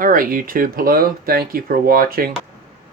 Alright YouTube, hello, thank you for watching.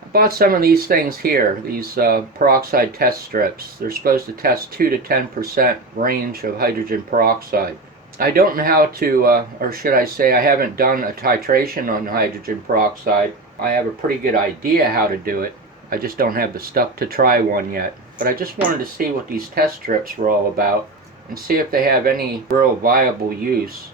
I bought some of these things here, these peroxide test strips. They're supposed to test 2 to 10% range of hydrogen peroxide. I don't know how to, or should I say I haven't done a titration on hydrogen peroxide. I have a pretty good idea how to do it. I just don't have the stuff to try one yet. But I just wanted to see what these test strips were all about and see if they have any real viable use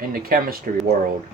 in the chemistry world.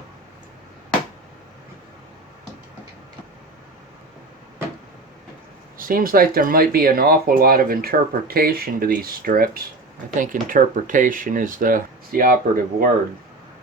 Seems like there might be an awful lot of interpretation to these strips. I think interpretation is the operative word.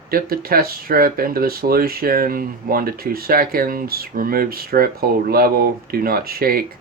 Dip the test strip into the solution 1 to 2 seconds. Remove strip, hold level, do not shake.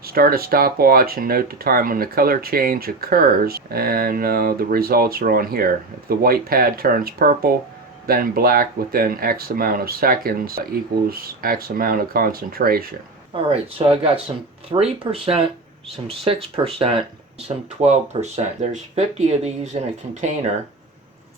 Start a stopwatch and note the time when the color change occurs, and the results are on here. If the white pad turns purple, then black within X amount of seconds equals X amount of concentration. Alright, so I got some 3%, some 6%, some 12%. There's 50 of these in a container.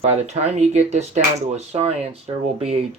By the time you get this down to a science, there will be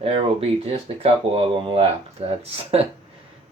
just a couple of them left. That's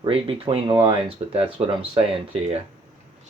read between the lines, but that's what I'm saying to you.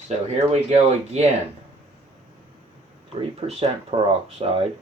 So here we go again. 3% peroxide.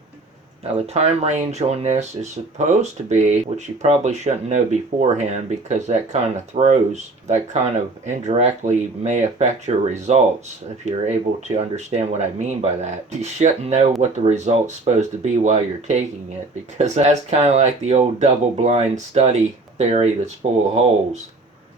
Now the time range on this is supposed to be, which you probably shouldn't know beforehand because that kind of indirectly may affect your results if you're able to understand what I mean by that. You shouldn't know what the result's supposed to be while you're taking it because that's kind of like the old double-blind study theory that's full of holes.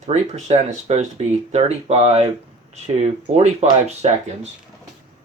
3% is supposed to be 35 to 45 seconds.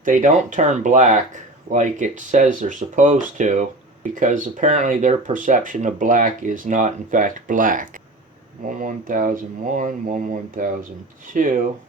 They don't turn black like it says they're supposed to, because apparently their perception of black is not in fact black. 1001, 1002.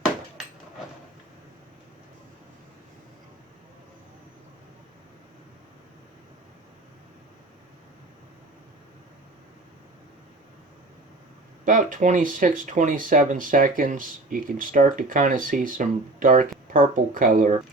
About 26, 27 seconds, you can start to kind of see some dark purple color.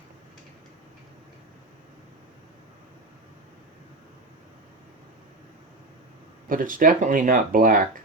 But it's definitely not black.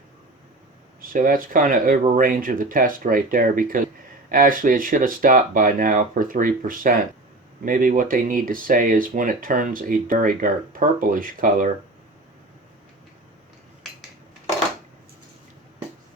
So that's kind of over range of the test right there, because actually it should have stopped by now for 3%. Maybe what they need to say is when it turns a very dark purplish color.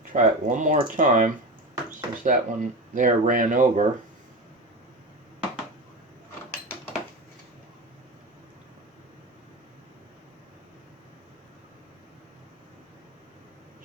Try it one more time, since that one there ran over.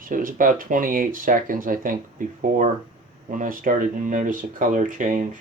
So it was about 28 seconds, I think, before when I started to notice a color change.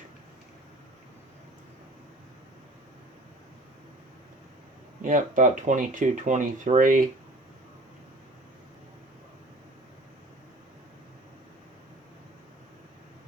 Yep, about 22, 23.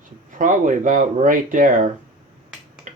So probably about right there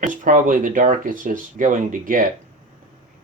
is probably the darkest it's going to get.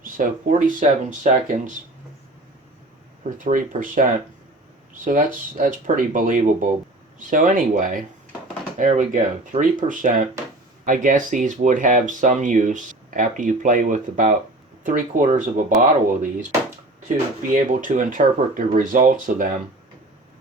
So 47 seconds for 3%. So that's pretty believable. So anyway, there we go, 3%. I guess these would have some use after you play with about 3/4 of a bottle of these to be able to interpret the results of them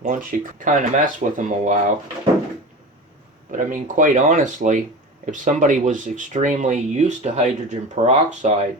once you kind of mess with them a while. But I mean, quite honestly, if somebody was extremely used to hydrogen peroxide,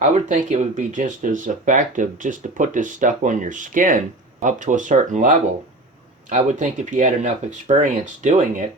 I would think it would be just as effective just to put this stuff on your skin up to a certain level. I would think if you had enough experience doing it,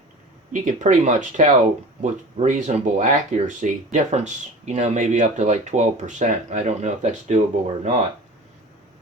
you could pretty much tell with reasonable accuracy difference, maybe up to like 12%. I don't know if that's doable or not.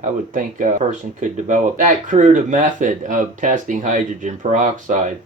I would think a person could develop that crude a method of testing hydrogen peroxide.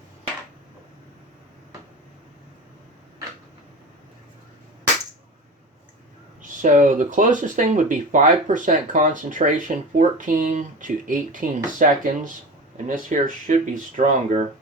So the closest thing would be 5% concentration, 14 to 18 seconds, and this here should be stronger.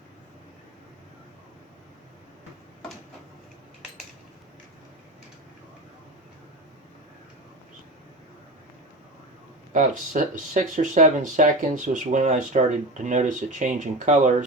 About 6 or 7 seconds was when I started to notice a change in colors.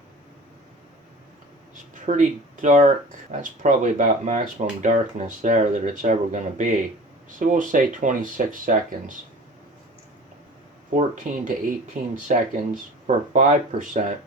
It's pretty dark. That's probably about maximum darkness there that it's ever going to be. So we'll say 26 seconds. 14 to 18 seconds for 5%.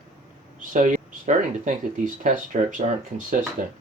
So you're starting to think that these test strips aren't consistent.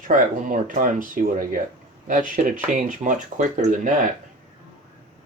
Try it one more time and see what I get. That should have changed much quicker than that.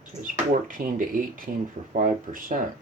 So it's 14 to 18 for 5%.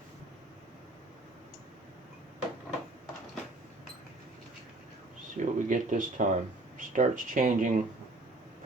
See what we get this time. Starts changing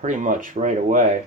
pretty much right away.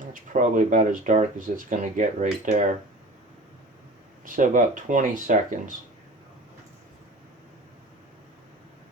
That's probably about as dark as it's going to get right there. So about 20 seconds.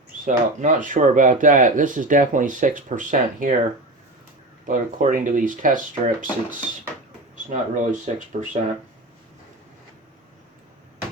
So not sure about that. This is definitely 6% here, but according to these test strips, it's not really 6%. So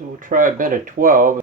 we'll try a bit of 12.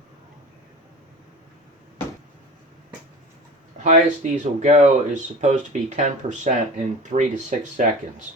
Highest these will go is supposed to be 10% in 3 to 6 seconds.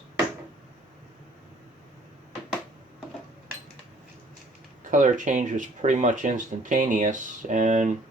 Color change was pretty much instantaneous, and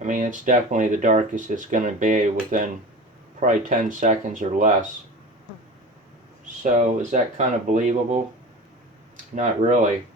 I mean, it's definitely the darkest it's going to be within probably 10 seconds or less. So is that kind of believable? Not really.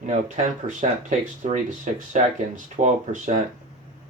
You know, 10% takes 3 to 6 seconds, 12%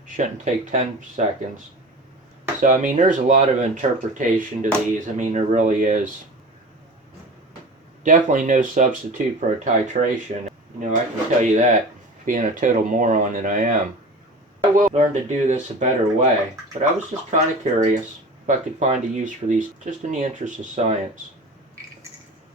shouldn't take 10 seconds. So I mean, there's a lot of interpretation to these. I mean, there really is. Definitely no substitute for a titration. You know, I can tell you that, being a total moron that I am. I will learn to do this a better way, but I was just kind of curious if I could find a use for these, just in the interest of science.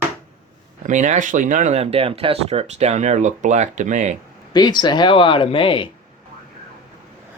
I mean, actually, none of them damn test strips down there look black to me. Beats the hell out of me.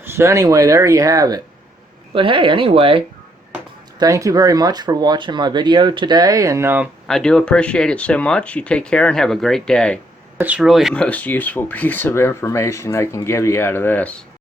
So anyway, there you have it. But hey, anyway, thank you very much for watching my video today, and I do appreciate it so much. You take care and have a great day. That's really the most useful piece of information I can give you out of this.